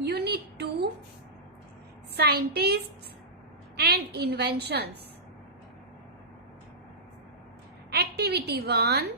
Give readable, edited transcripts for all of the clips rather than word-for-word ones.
Unit 2, Scientists and Inventions. Activity 1,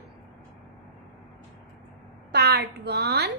Part 1,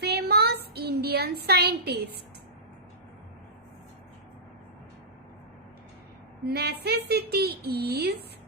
Famous Indian Scientists. Necessity is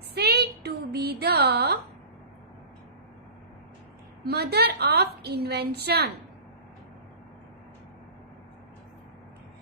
said to be the mother of invention.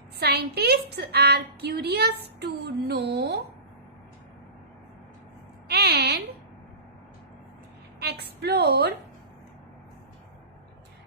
Scientists are curious to know and explore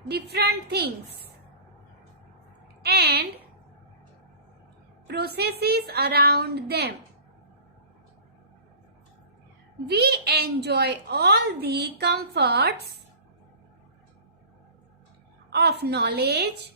different things and processes around them. We enjoy all the comforts of knowledge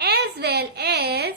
as well as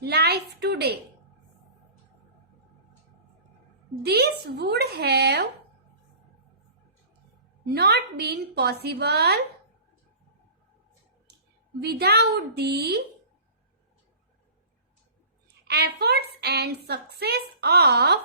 life today. This would have not been possible without the efforts and success of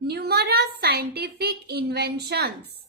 numerous scientific inventions.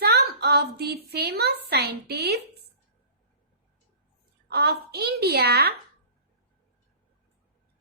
Some of the famous scientists of India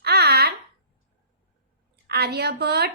are Aryabhat,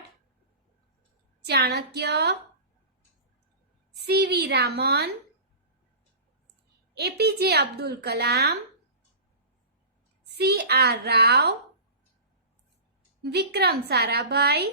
Chanakya, C.V. Raman, APJ Abdul Kalam, C.R. Rao, Vikram Sarabhai,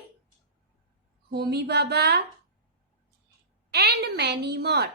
Homi Bhabha, and many more.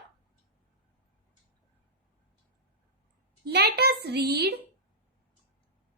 Let us read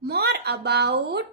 more about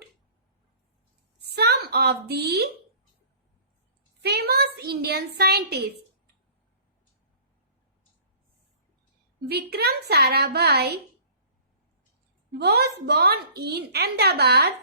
some of the famous Indian scientists. Vikram Sarabhai was born in Ahmedabad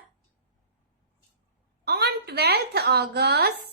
on 12th August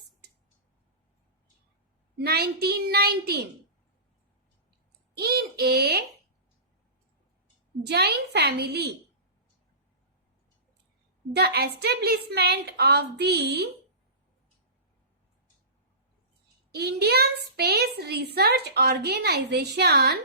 1919 in a Jain family. The establishment of the Indian Space Research Organization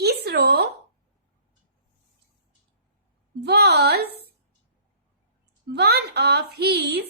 ISRO was one of his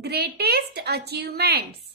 greatest achievements.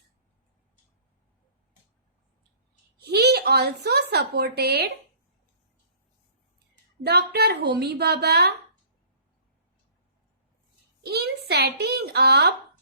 He also supported Dr. Homi Bhabha in setting up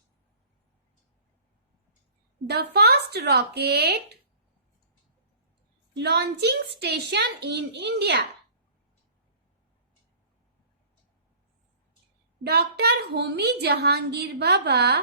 the first rocket launching station in India. Dr. Homi Jahangir Bhabha,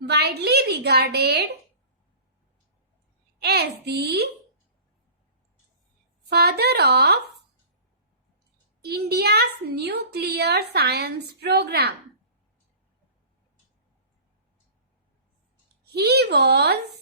widely regarded as the father of India's nuclear science program. He was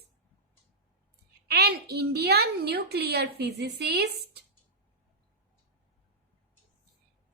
an Indian nuclear physicist,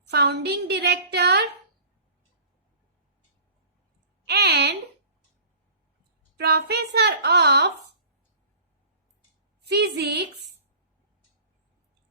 founding director, and professor of physics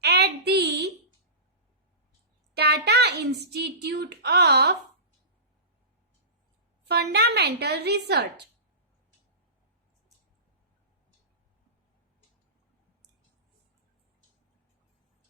at the Tata Institute of Fundamental Research.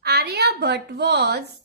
Aryabhat was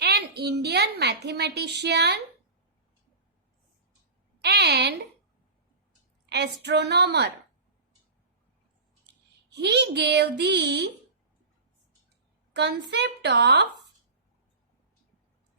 an Indian mathematician and astronomer. He gave the concept of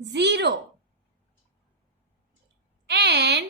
zero and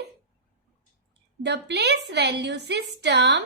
the place value system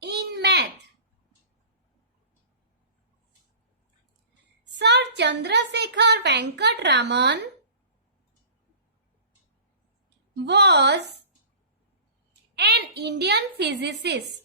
in math. Chandrasekhar Venkat Raman was an Indian physicist.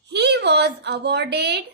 He was awarded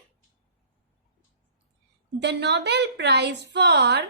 the Nobel Prize for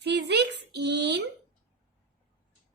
Physics in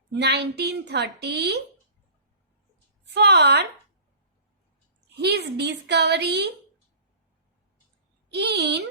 1930 for his discovery in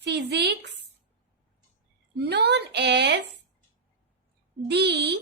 physics known as the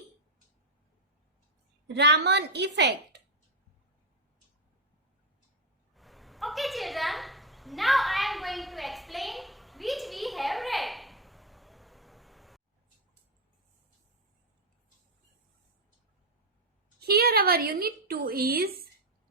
Raman effect. Okay children, now I am going to explain which we have read. Here our unit 2 is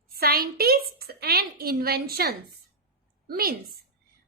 Scientists and Inventions, means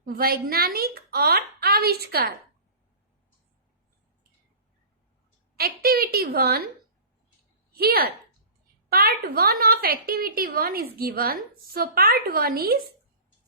वैज्ञानिक और आविष्कार. Activity 1. Here part 1 of activity 1 is given. So part 1 is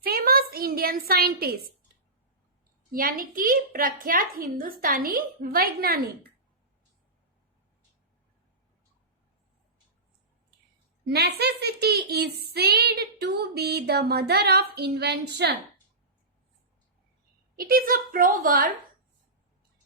famous Indian scientist, यानी कि प्रख्यात हिंदुस्तानी वैज्ञानिक. Necessity is said to be the mother of invention. It is a proverb.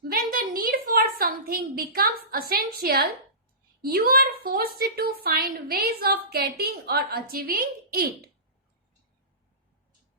When the need for something becomes essential, you are forced to find ways of getting or achieving it.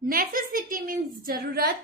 Necessity means जरूरत.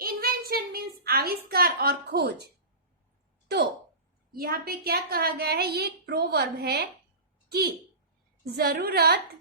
Invention means आविष्कार और खोज. तो यहाँ पे क्या कहा गया है, ये एक प्रोवर्ब है कि जरूरत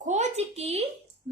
खोज की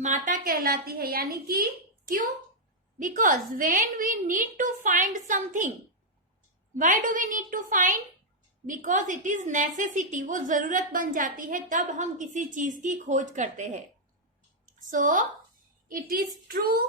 माता कहलाती है. यानी कि क्यों? Because when we need to find something, why do we need to find? Because it is necessity. वो जरूरत बन जाती है तब हम किसी चीज की खोज करते हैं. So it is true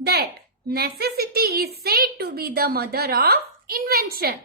that necessity is said to be the mother of invention.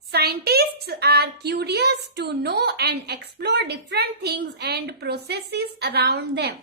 Scientists are curious to know and explore different things and processes around them.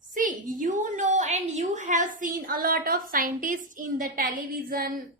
See, you know and you have seen a lot of scientists in the television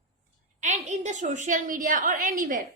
and in the social media or anywhere.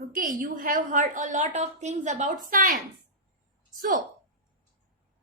Okay, you have heard a lot of things about science. So,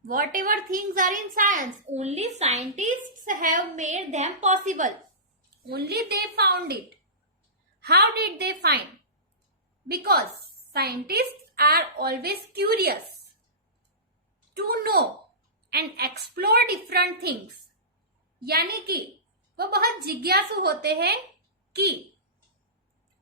whatever things are in science, only scientists have made them possible. Only they found it. How did they find? Because scientists are always curious to know and explore different things. यानी कि वो बहुत जिज्ञासु होते हैं कि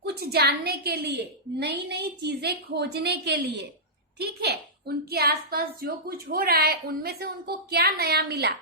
कुछ जानने के लिए, नई नई चीजें खोजने के लिए. ठीक है, उनके आसपास जो कुछ हो रहा है उनमें से उनको क्या नया मिला,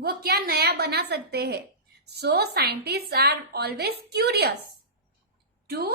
वो क्या नया बना सकते हैं. So scientists are always curious to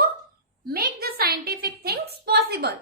make the scientific things possible.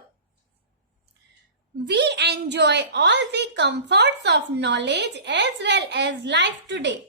We enjoy all the comforts of knowledge as well as life today.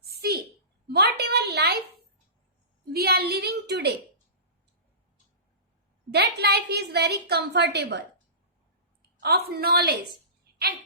See, whatever life we are living today, that life is very comfortable, of knowledge, and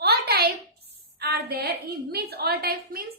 all types are there. It means all types means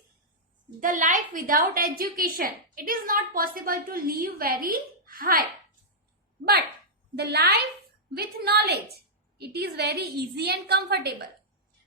the life without education. It is not possible to live very high. But the life with knowledge, it is very easy and comfortable.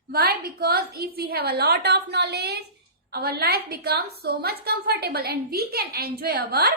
Why? Because if we have a lot of knowledge, our life becomes so much comfortable and we can enjoy our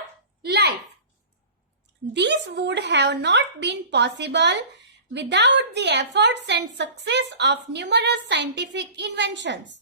life. This would have not been possible without the efforts and success of numerous scientific inventions.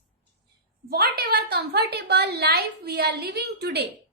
Whatever comfortable life we are living today,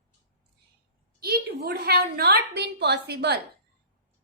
it would have not been possible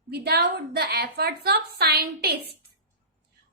without the efforts of scientists.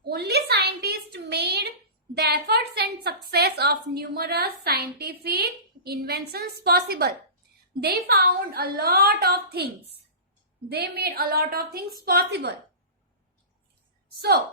Only scientists made the efforts and success of numerous scientific inventions possible. They found a lot of things. They made a lot of things possible. So,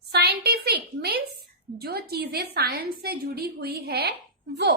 scientific means जो चीजें science से जुड़ी हुई है वो.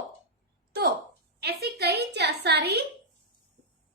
तो ऐसी कई सारी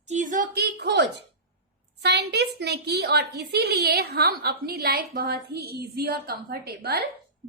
चीजों की खोज साइंटिस्ट ने की और इसीलिए हम अपनी लाइफ बहुत ही इजी और कंफर्टेबल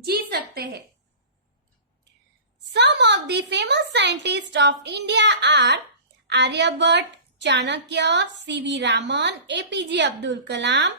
जी सकते हैं. Some of the famous scientists of India are Aryabhat, Chanakya, C.V. Raman, A.P.J. Abdul Kalam,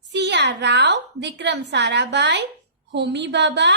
C.R. Rao, Vikram Sarabhai, Homi Bhabha,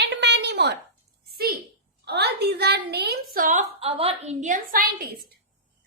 and many more. See, all these are names of our Indian scientists.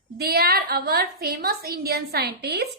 They are our famous Indian scientists,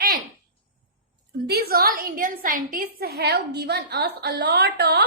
and these all Indian scientists have given us a lot of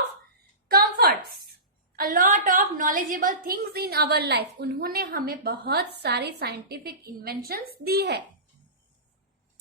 comforts, a lot of knowledgeable things in our life. उन्होंने हमें बहुत सारी scientific inventions दी है.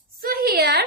So here,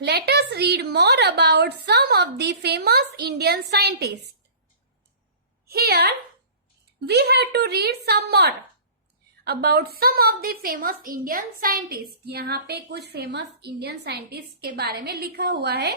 let us read more about some of the famous Indian scientists. Here, we have to read some more about some of the famous Indian scientists. यहाँ पे कुछ famous Indian scientists के बारे में लिखा हुआ है.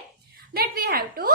That we have to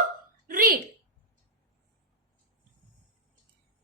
read.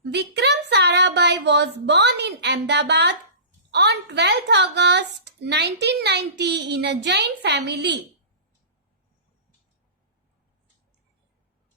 Vikram Sarabhai was born in Ahmedabad on 12th August 1990 in a Jain family.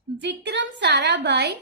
Vikram Sarabhai,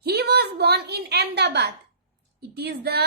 he was born in Ahmedabad. It is the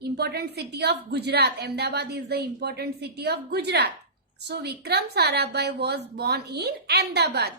important city of Gujarat. Ahmedabad is the important city of Gujarat. So Vikram Sarabhai was born in Ahmedabad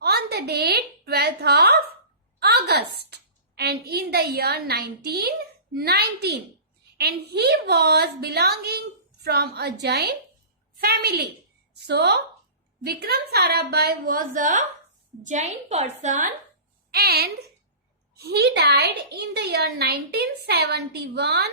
on the date 12th of August and in the year 1919, and he was belonging from a Jain family. So Vikram Sarabhai was a Jain person and he died in the year 1971,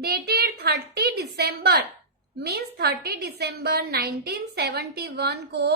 dated 30 December, means 30 December 1971 को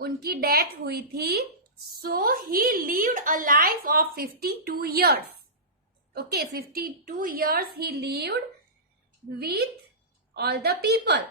उनकी death हुई थी. So he lived a life of 52 years. Okay, 52 years he lived with all the people.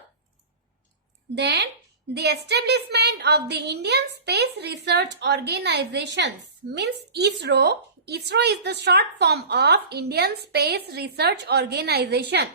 Then the establishment of the Indian Space Research Organizations, means ISRO. ISRO is the short form of Indian Space Research Organization.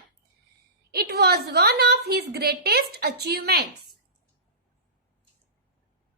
It was one of his greatest achievements.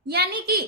यानी कि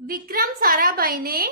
विक्रम साराभाई ने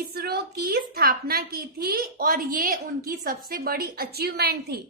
इसरो की स्थापना की थी और ये उनकी सबसे बड़ी अचीवमेंट थी.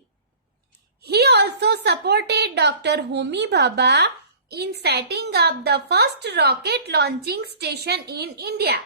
He also supported Dr. Homi Bhabha in setting up the first rocket launching station in India.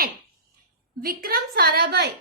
And Vikram Sarabhai,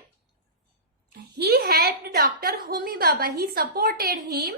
he helped Dr. Homi Bhabha. He supported him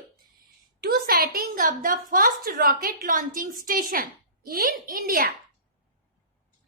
to setting up the first rocket launching station in India.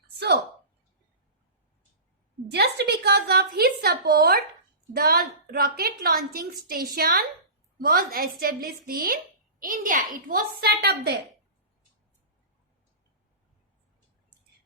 So, just because of his support, the rocket launching station was established in India. It was set up there.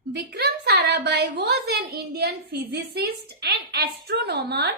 Vikram Sarabhai was an Indian physicist and astronomer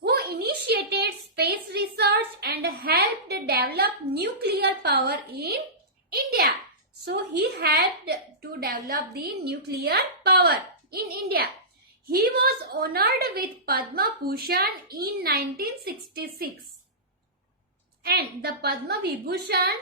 who initiated space research and helped develop nuclear power in India. So he helped to develop the nuclear power in India. He was honored with Padma Bhushan in 1966 and the Padma Vibhushan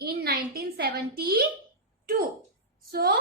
in 1972. So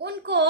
उनको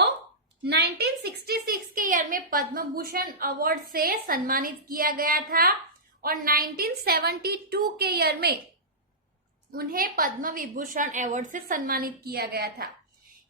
1966 के year में Padma Bhushan award से सम्मानित किया गया था और 1972 के ईयर में उन्हें पद्म विभूषण अवार्ड से सम्मानित किया गया था.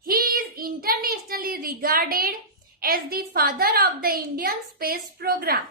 He is internationally regarded as the father of the Indian space program.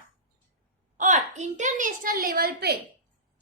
और इंटरनेशनल लेवल पे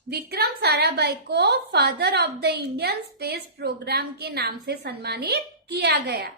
विक्रम साराभाई को father of the Indian space programme के नाम से सम्मानित किया गया.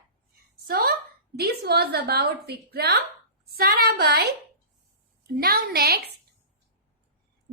So this was about Vikram Sarabhai. Now next,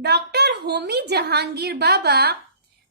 Dr. Homi Jahangir Bhabha,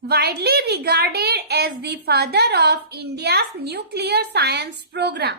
widely regarded as the father of India's nuclear science program.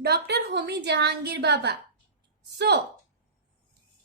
Dr. Homi Jahangir Bhabha. So,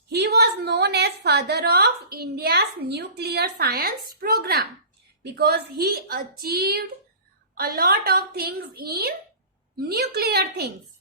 he was known as father of India's nuclear science program because he achieved a lot of things in nuclear things.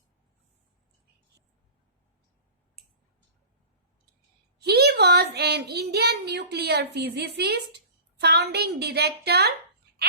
an Indian nuclear physicist, founding director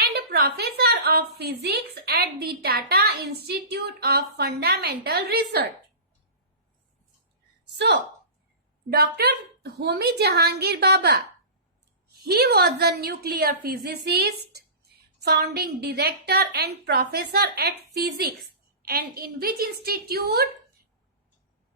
and professor of physics at the Tata Institute of Fundamental Research. So, Dr. Homi Jahangir Baba, he was a nuclear physicist, founding director and professor at physics, and in which institute?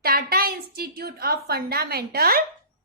Tata Institute of Fundamental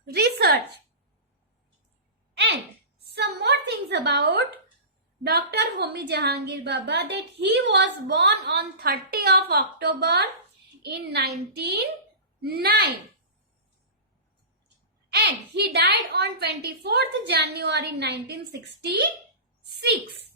Research. And some more things about Dr. Homi Jahangir Baba, that he was born on 30th of October in 1909 and he died on 24th January 1966.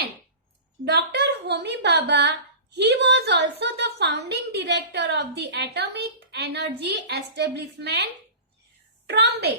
And Dr. Homi Baba, he was also the founding director of the Atomic Energy Establishment, TROMBE.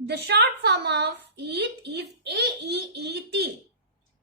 The short form of it is AEET,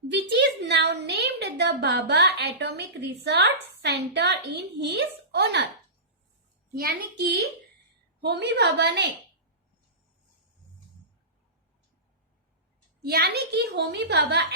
which is now named the Baba Atomic Research Center in his honor. यानी कि होमी बाबा ने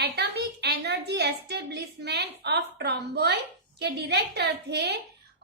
atomic energy establishment of Trombay के director थे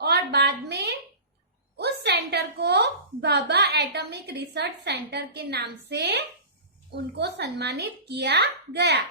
और बाद में उस centre को बाबा एटॉमिक रिसर्च सेंटर के नाम से उनको सम्मानित किया गया.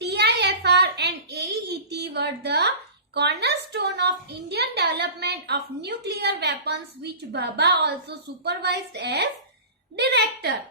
TIFR and AET were the cornerstone of Indian development of nuclear weapons, which Baba also supervised as director.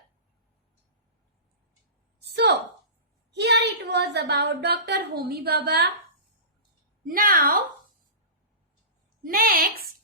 So, here it was about Dr. Homi Baba. Now, next,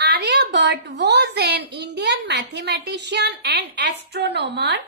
Aryabhatta was an Indian mathematician and astronomer.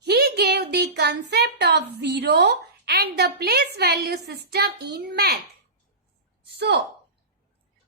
He gave the concept of zero and the place value system in math. So,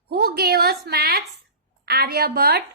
who gave us maths? Aryabhatta.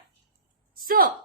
So,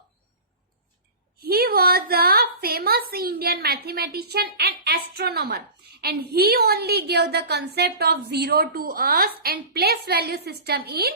he was a famous Indian mathematician and astronomer, and he only gave the concept of zero to us and place value system in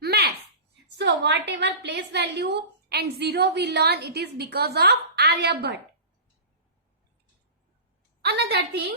math. So, whatever place value and zero we learn, it is because of Aryabhatta. Another thing,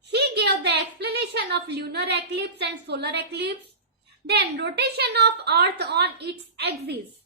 he gave the explanation of lunar eclipse and solar eclipse, then rotation of Earth on its axis.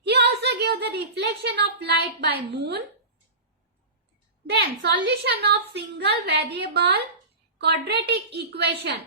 He also gave the reflection of light by moon, then solution of single variable quadratic equation,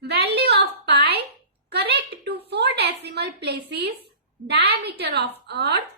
value of pi correct to 4 decimal places, diameter of Earth,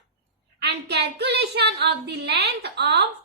and calculation of the length of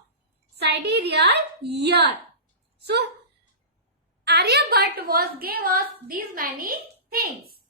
sidereal year. So, Aryabhatta gave us these many things.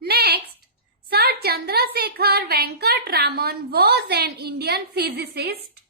Next, Sir Chandrasekhar Venkat Raman was an Indian physicist.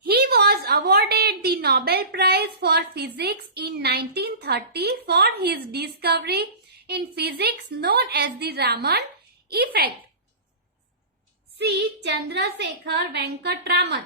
He was awarded the Nobel Prize for Physics in 1930 for his discovery in physics known as the Raman effect. C. Chandrasekhar Venkat Raman.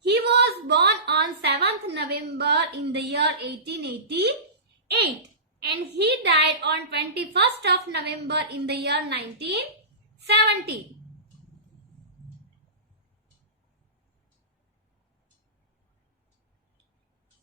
He was born on 7th November in the year 1888 and he died on 21st of November in the year 1970.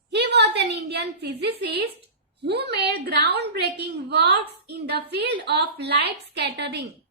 He was an Indian physicist who made groundbreaking works in the field of light scattering.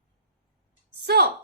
So,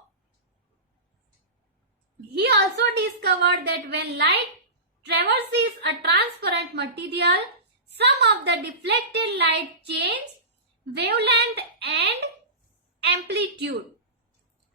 he also discovered that when light traverses a transparent material, some of the deflected light change wavelength and amplitude.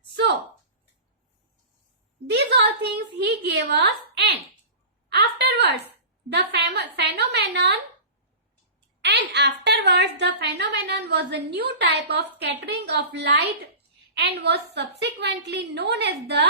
So, these are things he gave us, and afterwards the phenomenon was a new type of scattering of light and was subsequently known as the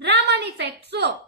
Raman effect. So,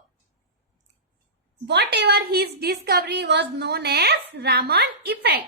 whatever his discovery was known as Raman effect,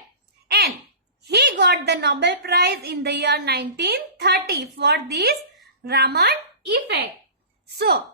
and he got the Nobel Prize in the year 1930 for this Raman effect. So,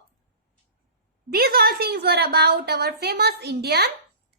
These all things were about our famous Indian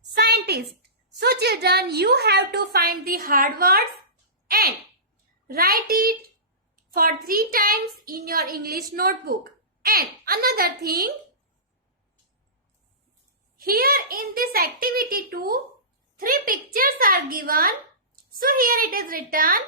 scientist. So children, you have to find the hard words and write it for 3 times in your English notebook. And another thing, here in this activity 2, 3 pictures are given. So here it is written,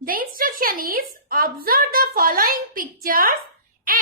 the instruction is observe the following pictures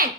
and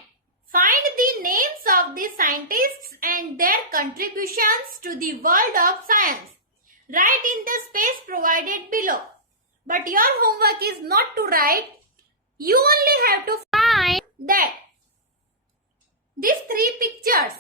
find the names of the scientists and their contributions to the world of science. Write in the space provided below. But your homework is not to write. You only have to find that these 3 pictures.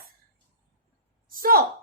So,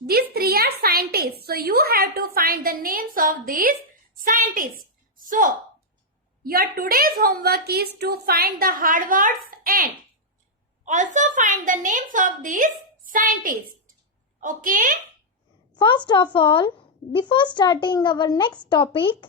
these 3 are scientists. So, you have to find the names of these scientists. So, your today's homework is to find the hard words and also find the names of these scientists. Okay? First of all, before starting our next topic,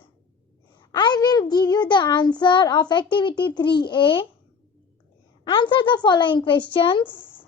I will give you the answer of activity 3A. Answer the following questions.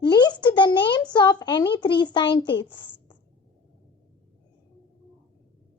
List the names of any 3 scientists.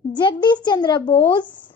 Jagdish Chandra Bose,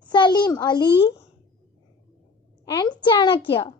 Salim Ali and Chanakya.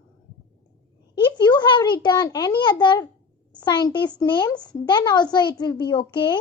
If you have written any other scientist names, then also it will be okay.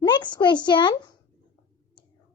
Next question.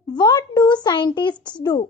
What do scientists do?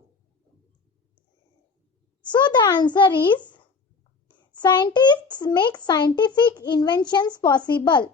So the answer is, scientists make scientific inventions possible.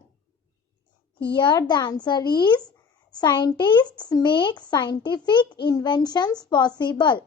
Here the answer is, scientists make scientific inventions possible.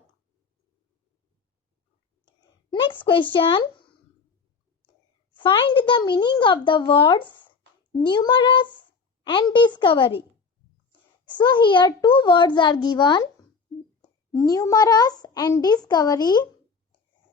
Next question. Find the meaning of the words numerous and discovery. So here 2 words are given, numerous and discovery.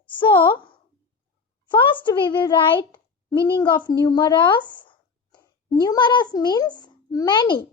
So first we will write meaning of numerous. Numerous means many.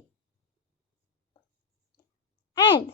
And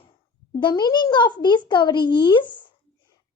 the meaning of discovery is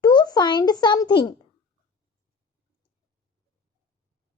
to find something.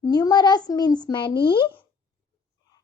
Numerous means many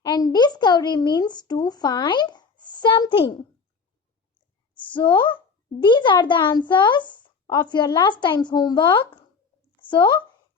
and discovery means to find something. So these are the answers of your last time's homework. So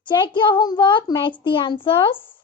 check your homework, match the answers,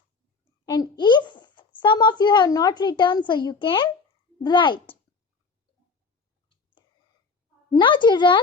and if some of you have not written, so you can write. Now children,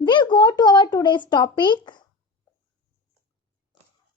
we'll go to our today's topic,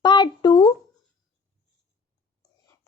part 2,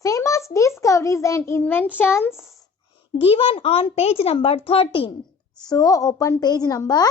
famous discoveries and inventions, given on page number 13. So open page number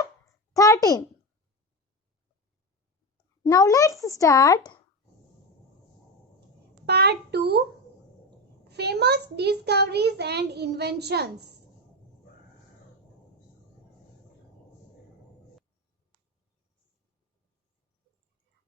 13. Now let's start. Part 2, famous discoveries and inventions.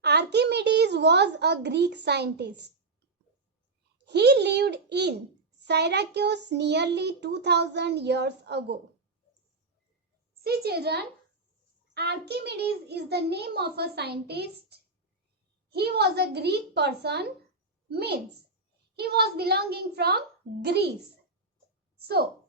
Archimedes was a Greek scientist. He lived in Syracuse nearly 2000 years ago. See children, Archimedes is the name of a scientist. He was a Greek person, means he was belonging from Greece. So,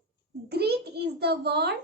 Greek is the word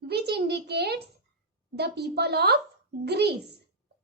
which indicates the people of Greece.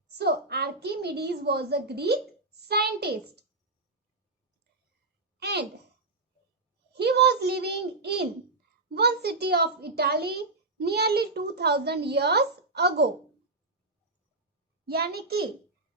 So, Archimedes was a Greek scientist. And he was living in one city of Italy nearly 2000 years ago. यानी कि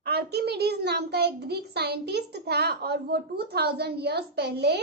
Archimedes नाम का एक Greek scientist था और वो 2000 years पहले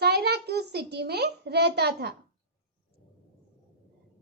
साइराक्यूज city में रहता था.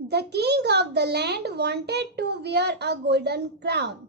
The king of the land wanted to wear a golden crown.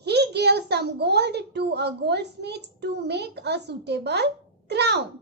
He gave some gold to a goldsmith to make a suitable crown.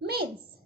Means,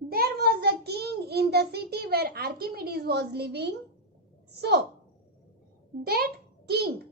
there was a king in the city where Archimedes was living. So, that king,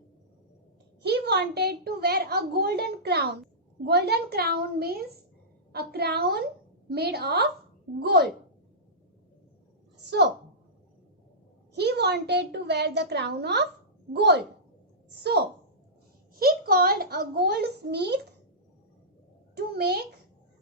he wanted to wear a golden crown. Golden crown means a crown made of gold. So, he wanted to wear the crown of gold. So, he called a goldsmith to make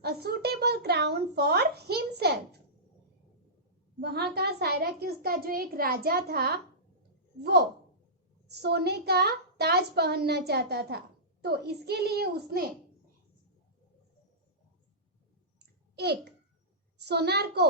a suitable crown for himself. वहां का साइराक्यूस का जो एक राजा था वो सोने का ताज पहनना चाहता था, तो इसके लिए उसने एक सोनार को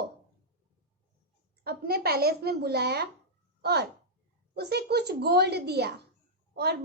अपने पैलेस में बुलाया और उसे कुछ गोल्ड दिया और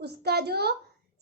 उसका जो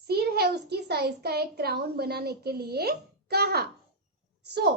सिर है उसकी साइज का एक क्राउन बनाने के लिए कहा. So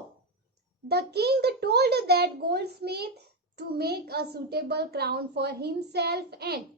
the king told that goldsmith to make a suitable crown for himself and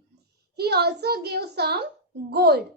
he also gave some gold.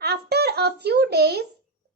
After a few days,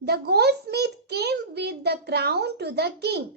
the goldsmith came with the crown to the king.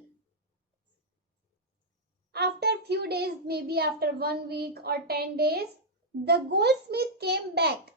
After few days, maybe after 1 week or 10 days, the goldsmith came back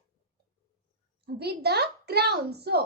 with the crown. So,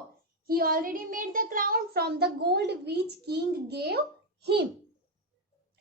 he already made the crown from the gold which king gave him.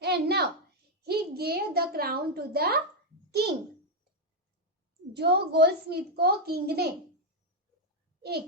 And now, he gave the crown to the king. जो Goldsmith को king ने एक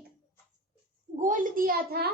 gold दिया था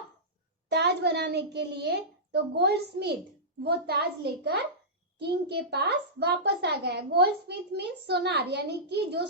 ताज बनाने के लिए, तो गोल्डस्मिथ वो ताज लेकर किंग के पास वापस आ गया. गोल्डस्मिथ मीन्स सोनार, यानी कि जो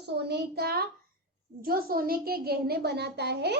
सोने के गहने बनाता है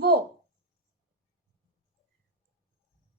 वो.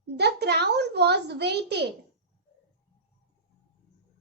The crown was weighted.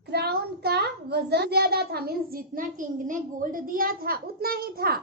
Crown का वजन ज्यादा था, मीन्स जितना किंग ने गोल्ड दिया था उतना ही था,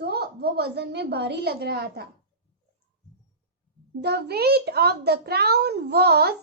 तो वो वजन में भारी लग रहा था. The weight of the crown was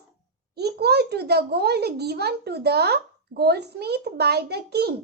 equal to the gold given to the goldsmith by the king.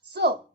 So,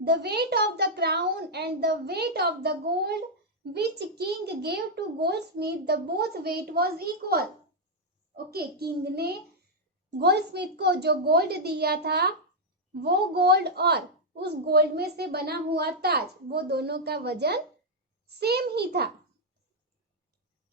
the weight of the crown and the weight of the gold which king gave to goldsmith, the both weight was equal. Okay, king ने Goldsmith को जो gold दिया था वो gold और उस gold में से बना हुआ ताज, वो दोनों का वजन सेम ही था.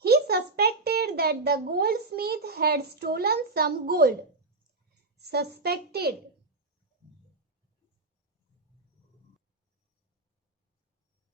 He suspected that the goldsmith had stolen some gold. Suspected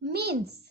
means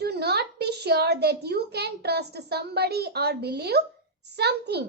to not be sure that you can trust somebody or believe something,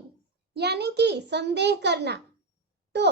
यानी कि संदेह करना. तो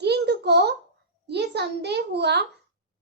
किंग को ये संदेह हुआ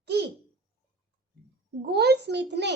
कि गोल्डस्मिथ ने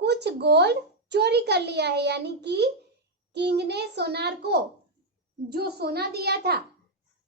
कुछ गोल्ड चोरी कर लिया है, यानी कि किंग ने सोनार को जो सोना दिया था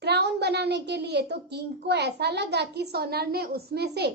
क्राउन बनाने के लिए, तो किंग को ऐसा लगा कि सोनार ने उसमें से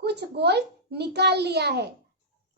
कुछ गोल्ड निकाल लिया है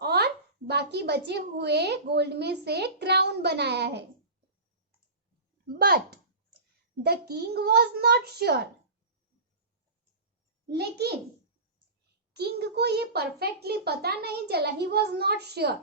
और बाकी बचे हुए गोल्ड में से क्राउन बनाया है. But the king was not sure. लेकिन किंग को ये परफेक्टली पता नहीं चला. He was not sure.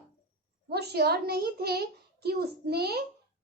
वो श्योर नहीं थे कि उसने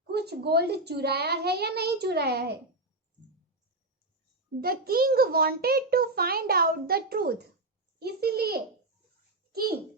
कुछ गोल्ड चुराया है या नहीं चुराया है. The king wanted to find out the truth. इसीलिए किंग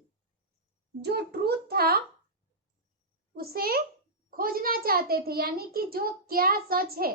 जो ट्रूथ था उसे खोजना चाहते थे, यानी कि जो क्या सच है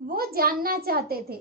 वो जानना चाहते थे.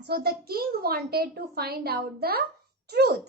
So the king wanted to find out the truth.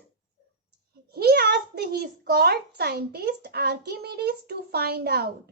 He asked his court scientist Archimedes to find out.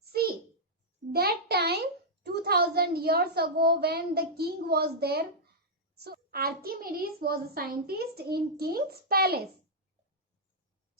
See, that time 2000 years ago when the king was there, so Archimedes was a scientist in king's palace.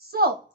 So,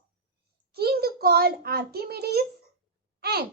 king called Archimedes and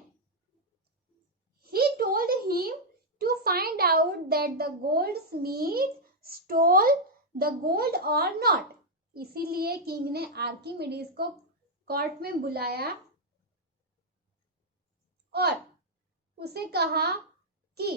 he told him to find out that the goldsmith stole the gold or not. इसीलिए king ने Archimedes को court में बुलाया और उसे कहा कि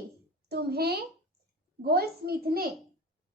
तुम्हें गोल्डस्मिथ ने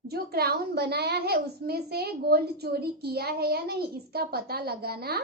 जो क्राउन बनाया है उसमें से गोल्ड चोरी किया है या नहीं, इसका पता लगाना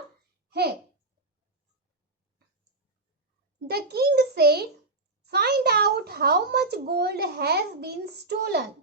है. The king said, find out how much gold has been stolen.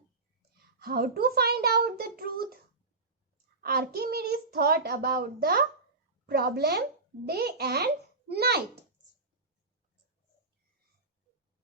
How to find out the truth? Archimedes thought about the problem day and night.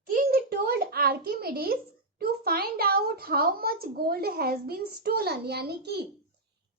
King told Archimedes to find out how much gold has been stolen. यानी कि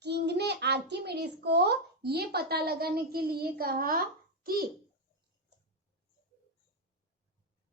king ने Archimedes को ये पता लगाने के लिए कहा कि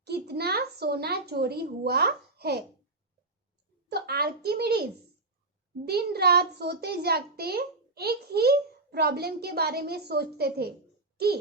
कितना सोना चोरी हुआ है। तो आर्किमिडीज दिन रात सोते जागते एक ही प्रॉब्लम के बारे में सोचते थे कि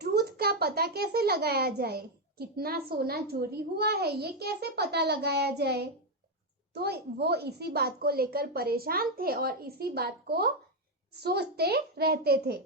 ट्रूथ का पता कैसे लगाया जाए, कितना सोना चोरी हुआ है ये कैसे पता लगाया जाए। तो वो इसी बात को लेकर परेशान थे और इसी बात को सोचते रहते थे।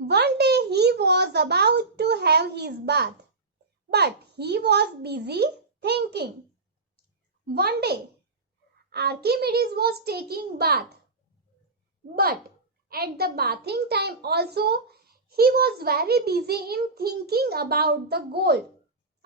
One day he was about to have his bath, but he was busy thinking. One day Archimedes was taking bath, but at the bathing time also he was very busy in thinking about the gold,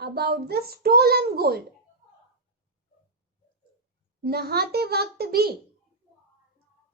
about the stolen gold. नहाते वक्त भी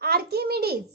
Archimedes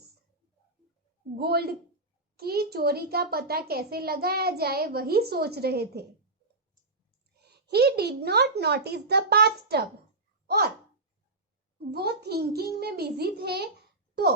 gold की चोरी का पता कैसे लगाया जाए वही सोच रहे थे। He did not notice the bathtub, और वो थिंकिंग में बिजी थे तो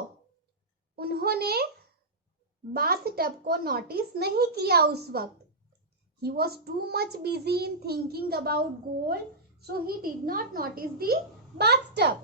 उन्होंने बाथ टब को नोटिस नहीं किया उस वक्त। He was too much busy in thinking about gold, so he did not notice the bathtub.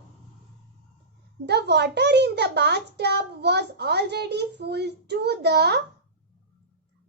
The water in the bathtub was already full to the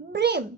brim.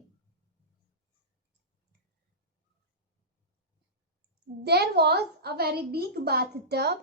There was a very big bathtub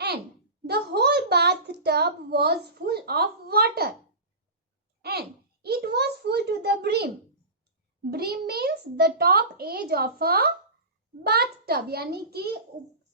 and the whole bathtub was full of water and it was full to the brim. Brim means the top edge of a bathtub, यानी कि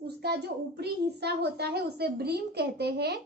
उसका जो ऊपरी हिस्सा होता है उसे brim कहते हैं,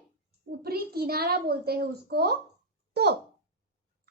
ऊपरी किनारा बोलते हैं उसको। तो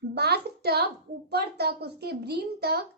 बाथ टब ऊपर तक उसके ब्रिम तक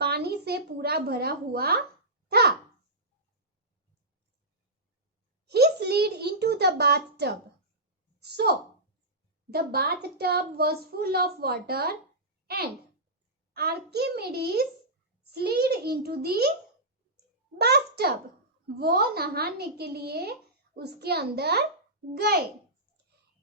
पानी से पूरा भरा हुआ था। He slid into the bathtub. So the bathtub was full of water and Archimedes slid into the bathtub. वो नहाने के लिए उसके अंदर गए।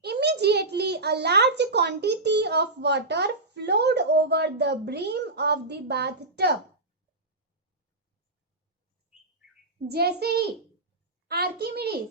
Immediately a large quantity of water flowed over the brim of the bathtub. जैसे ही Archimedes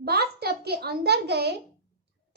bathtub के अंदर गए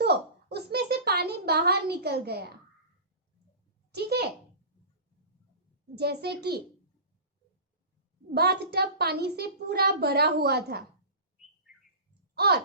तो उसमें से पानी बाहर निकल गया। ठीक है, जैसे कि बाथटब पानी से पूरा भरा हुआ था और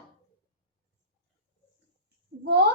वो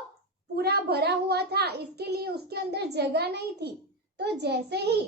पूरा भरा हुआ था, इसके लिए उसके अंदर जगह नहीं थी। तो जैसे ही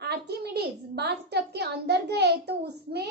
आर्किमिडीज बाथटब के अंदर गए तो उसमें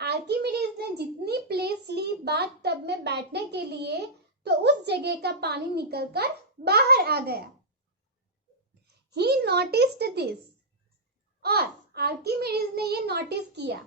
आर्किमिडीज ने जितनी प्लेस ली बाथटब में बैठने के लिए तो उस जगह का पानी निकलकर बाहर आ गया। He noticed this, और आर्किमिडीज ने ये नोटिस किया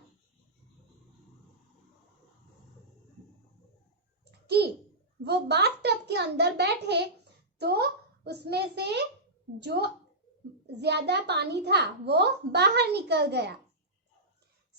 कि वो बाथटब के अंदर बैठे तो उसमें से जो ज्यादा पानी था वो बाहर निकल गया।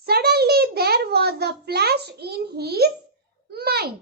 Suddenly there was a flash in his mind.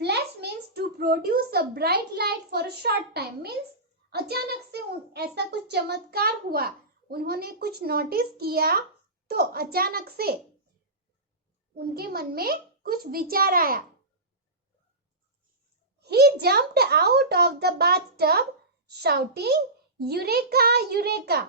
Flash means to produce a bright light for a short time, means अचानक से ऐसा कुछ चमत्कार हुआ, उन्होंने कुछ नोटिस किया तो अचानक से उनके मन में कुछ विचार आया। He jumped out of the bathtub shouting Eureka, Eureka.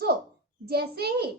So जैसे ही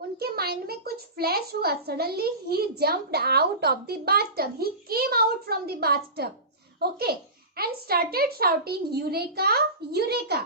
उनके माइंड में कुछ फ्लैश हुआ, suddenly he jumped out of the bathtub. He came out from the bathtub. Okay, and started shouting Eureka, Eureka.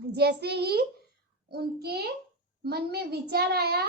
जैसे ही उनके मन में विचार आया,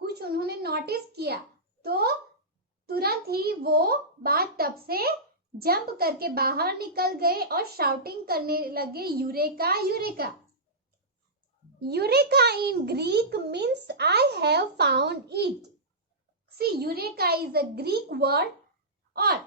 कुछ उन्होंने नोटिस किया तो तुरंत ही वो बाथटब से जंप करके बाहर निकल गए और शाउटिंग करने लगे eureka, eureka. Eureka in Greek means I have found it. See, Eureka is a Greek word और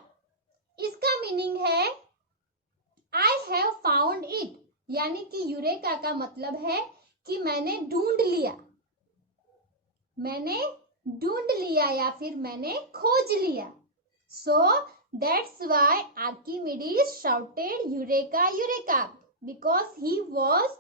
इसका मीनिंग है I have found यानी कि यूरेका का मतलब है कि मैंने ढूंढ लिया, मैंने ढूंढ लिया या फिर मैंने खोज लिया. So that's why Archimedes shouted Eureka, Eureka, because he was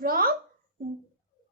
from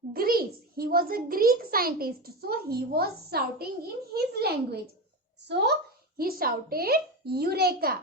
Greece. He was a Greek scientist, so he was shouting in his language. So he shouted Eureka.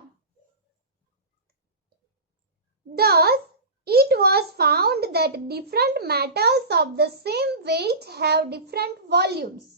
Thus, it was found that different metals of the same weight have different volumes.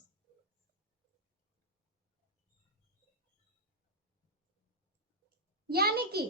यानी कि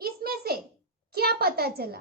इसमें से क्या पता चला,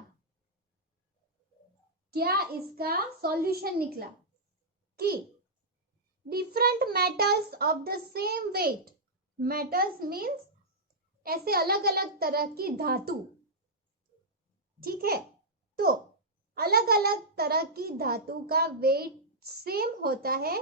क्या इसका solution निकला कि different metals of the same weight, metals means ऐसे अलग अलग तरह की धातु, ठीक है, तो अलग अलग तरह की धातु का वेट सेम होता है,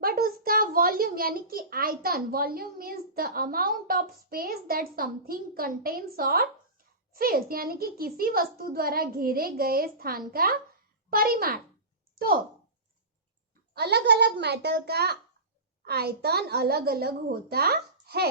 बट उसका वॉल्यूम यानी कि आयतन, volume means the amount of space that something contains और फिल्स, यानी कि किसी वस्तु द्वारा घेरे गए स्थान का परिमाण. तो अलग अलग मेटल का आयतन अलग अलग होता है.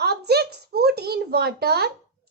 Objects put in water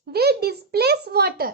will displace water.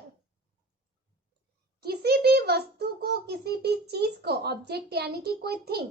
किसी भी वस्तु को, किसी भी चीज को, ऑब्जेक्ट यानी कि कोई थिंग,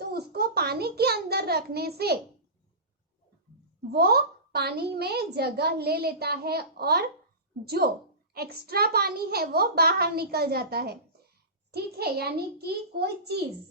तो उसको पानी के अंदर रखने से वो पानी में जगह ले लेता है और जो एक्स्ट्रा पानी है वो बाहर निकल जाता है, ठीक है. यानी कि कोई चीज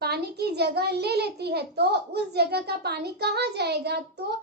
पानी की जगह ले लेती है तो उस जगह का पानी कहाँ जाएगा. तो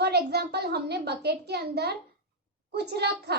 फॉर एग्जाम्पल हमने बकेट के अंदर कुछ रखा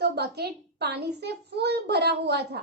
तो बकेट पानी से फुल भरा हुआ था,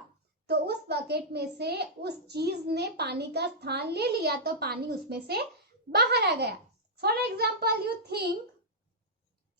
तो उस बकेट में से उस चीज ने पानी का स्थान ले लिया तो पानी उसमें से बाहर आ गया. For example you think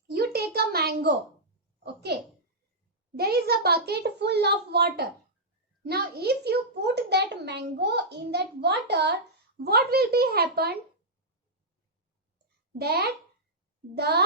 you take a mango, okay, there is a bucket full of water. Now if you put that mango in that water, what will be happen? That the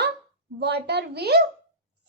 water will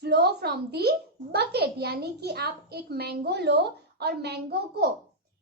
flow from the bucket. यानी कि आप एक mango लो और mango को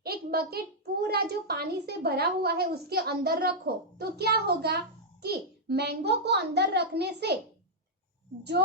एक bucket पूरा जो पानी से भरा हुआ है उसके अंदर रखो, तो क्या होगा कि मैंगो को अंदर रखने से जो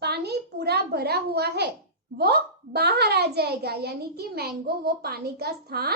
पानी पूरा भरा हुआ है वो बाहर आ जाएगा, यानी कि मैंगो वो पानी का स्थान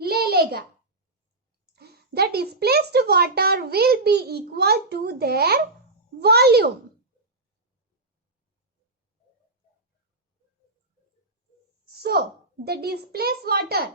ले लेगा. The displaced water will be equal to their volume. So the displaced water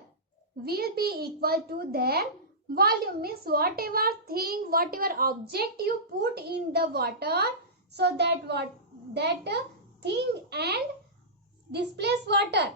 will be equal to their volume, means whatever thing, whatever object you put in the water, so that thing and displaced water,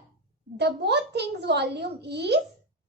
the both things volume is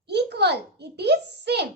equal, it is same.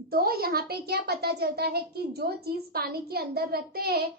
तो यहाँ पे क्या पता चलता है कि जो चीज पानी के अंदर रखते हैं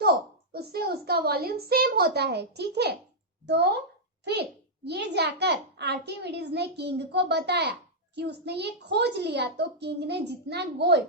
तो उससे उसका वॉल्यूम सेम होता है, ठीक है. तो फिर ये जाकर आर्किमिडीज ने किंग को बताया कि उसने ये खोज लिया, तो किंग ने जितना गोल्ड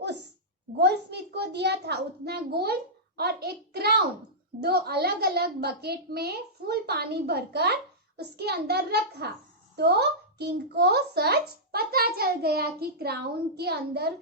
उस गोल्ड स्मिथ को दिया था उतना गोल्ड और एक क्राउन, दो अलग अलग बकेट में फुल पानी भरकर उसके अंदर रखा. तो किंग को सच पता चल गया कि क्राउन के अंदर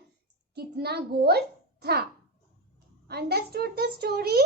कितना गोल्ड था. Understood the story,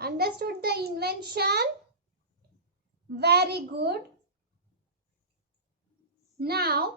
understood the invention, very good. Now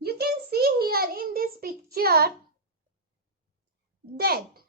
you can see here in this picture that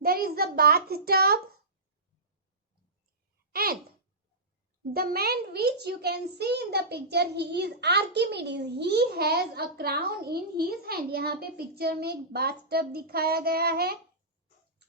there is a bathtub and the man which you can see in the picture, he is Archimedes. He has a crown in his hand. यहाँ पे picture में एक bathtub दिखाया गया है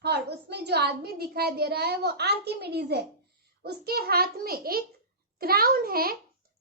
और उसमें जो आदमी दिखाई दे रहा है वो आर्किमिडीज है. उसके हाथ में एक क्राउन है,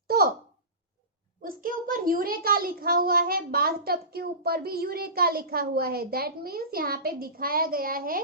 तो उसके ऊपर यूरेका लिखा हुआ है, बाथटब के ऊपर भी यूरेका लिखा हुआ है. दैट मीन्स यहाँ पे दिखाया गया है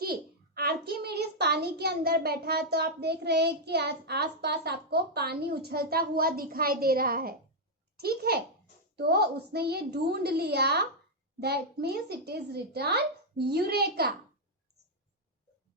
कि आर्किमिडीज पानी के अंदर बैठा, तो आप देख रहे हैं कि आसपास आपको पानी उछलता हुआ दिखाई दे रहा है, ठीक है. तो उसने ये ढूंढ लिया, that means it is return eureka.